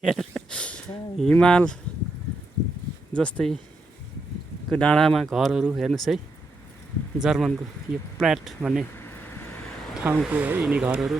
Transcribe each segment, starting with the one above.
हिमाल जस्तैको डाँडामा घरहरू हेर्नुहोस् है। जर्मनको यो प्ल्याट भन्ने ठाउँको है यिनी घरहरू।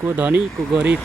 को धनी को गरिब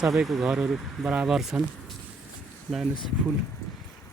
सबैको घरहरू बराबर छन्। ल हेर्नुहोस् फुल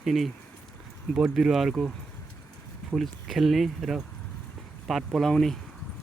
यिनी बोट बिरुवाहरूको फुल खेल्ने र पात पोलाउने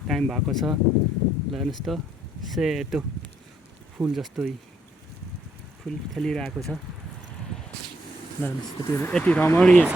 टाइम भएको छ। ल हेर्नुहोस् त सेतो फुल जस्तो फुल खेलिरहेको छ। ल हेर्नुहोस् यति रमणीय छ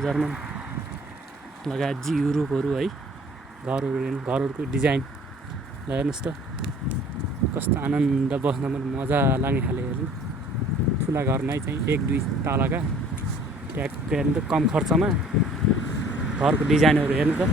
जर्मन लगायत युरोपहरू है। घरहरूको डिजाइन ल हेर्नुहोस् त कस्तो आनन्द बस्न मजा लाग्ने खाले। हेर्नु ठुला घर नै चाहिँ 1-2 तलाका ट्याक्क हेर्नु त कम खर्चमा घरको डिजाइनहरू हेर्नु त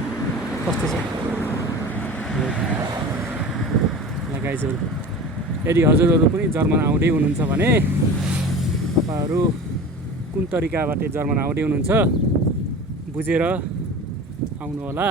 कस्तो छ। गाइजहरू यदि हजुरहरू पनि जर्मन आउँदै हुनुहुन्छ भने तपाईँहरू कुन तरिकाबाट जर्मन आउँदै हुनुहुन्छ बुझेर आउनु होला।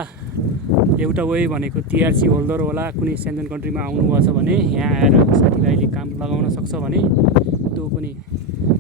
एउटा वे भनेको टिआरसी होल्डर होला। कुनै सेन्जन कन्ट्रीमा आउनुभएछ भने यहाँ आएर साथीभाइले काम लगाउन सक्छ भने त्यो पनि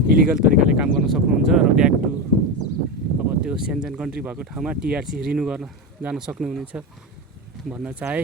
इलिगल तरिकाले काम गर्न सक्नुहुन्छ र ब्याक टु अब त्यो सेन्जन कन्ट्री भएको ठाउँमा टिआरसी रिन्यू गर्न जान सक्नुहुनेछ भन्न चाहे।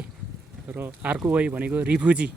र अर्को वे भनेको रिफ्युजी।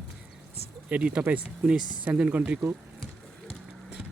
यदि तपाईँ कुनै सेन्जन कन्ट्रीको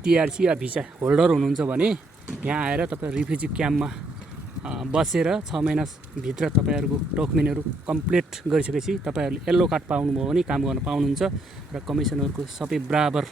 टिआरसी या भिसा होल्डर हुनुहुन्छ भने यहाँ आएर तपाईँ रिफ्युजी क्याम्पमा बसेर 6 महिनाभित्र तपाईँहरूको डकुमेन्टहरू कम्प्लिट गरिसकेपछि तपाईँहरूले येल्लो कार्ड पाउनुभयो भने काम गर्न पाउनुहुन्छ र कमिसनहरूको सबै बराबर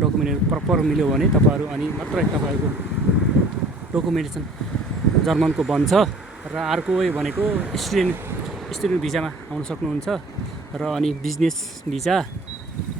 डकुमेन्टहरू प्रपर मिल्यो भने तपाईँहरू अनि मात्रै तपाईँहरूको डकुमेन्टेसन जर्मनको बन्छ। र अर्को वे भनेको स्टुडेन्ट भिजामा आउन सक्नुहुन्छ र अनि बिजनेस भिजा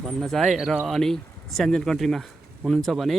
भन्न चाहे। र अनि सेन्जन कन्ट्रीमा हुनुहुन्छ भने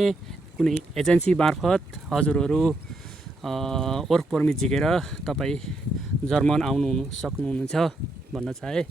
कुनै एजेन्सी मार्फत हजुरहरू वर्क पर्मिट झिकेर तपाईँ जर्मन आउनु सक्नुहुनेछ भन्न चाहे।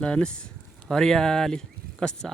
ल हेर्नुहोस् हरियाली कस्तो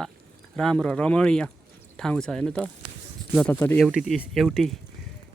राम्रो रमणीय ठाउँ छ। हेर्नु त जताततै एउटै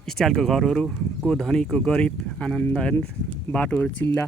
स्टाइलको घरहरू। को धनी को गरिब आनन्द। हेर्नु बाटोहरू चिल्ला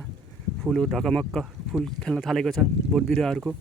फुलहरू ढकमक्क फुल खेल्न थालेको छ बोट बिरुवाहरूको।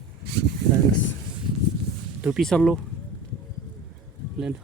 हेर्नुहोस् धुपीसल्लो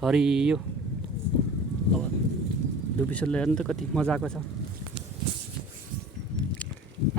हरियो। अब धुपीसल्लो हेर्नु त कति मजाको छ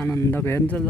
आनन्दको। हेर्नु त ल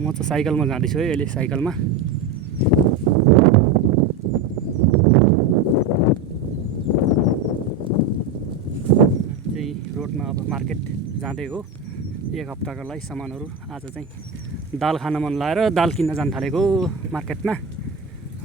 म त साइकलमा जाँदैछु है अहिले साइकलमा। चाहिँ रोडमा अब मार्केट जाँदै हो। 1 हप्ताको लागि सामानहरू आज चाहिँ दाल खान मन लागेर दाल किन्न जान थालेको मार्केटमा।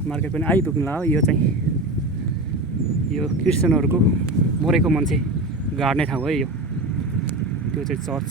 मार्केट पनि आइपुग्नु लाग्यो। यो चाहिँ यो क्रिस्चियनहरूको मरेको मान्छे गाड्ने ठाउँ है यो। त्यो चाहिँ चर्च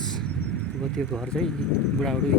हो। त्यो घर चाहिँ बुढाबुढी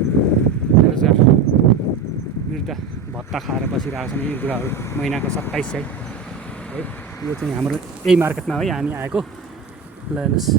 बेरोजगार वृद्ध भत्ता खाएर बसिरहेको छन् यी बुढाहरू महिनाको 27 है। यो चाहिँ हाम्रो यही मार्केटमा है हामी आएको। ल हेर्नुहोस्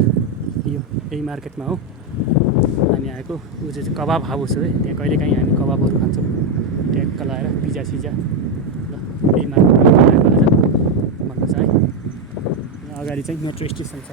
यो यही मार्केटमा हो हामी आएको। यो चाहिँ कबाब हाउस हो है। त्यहाँ कहिलेकाहीँ हामी कबाबहरू खान्छौँ ट्याक्क लगाएर पिज्जा सिजा। ल यही मार्केटमा आएको आज भन्न चाहे। अगाडि चाहिँ मेट्रो स्टेसन छ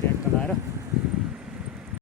ट्याक्क लगाएर।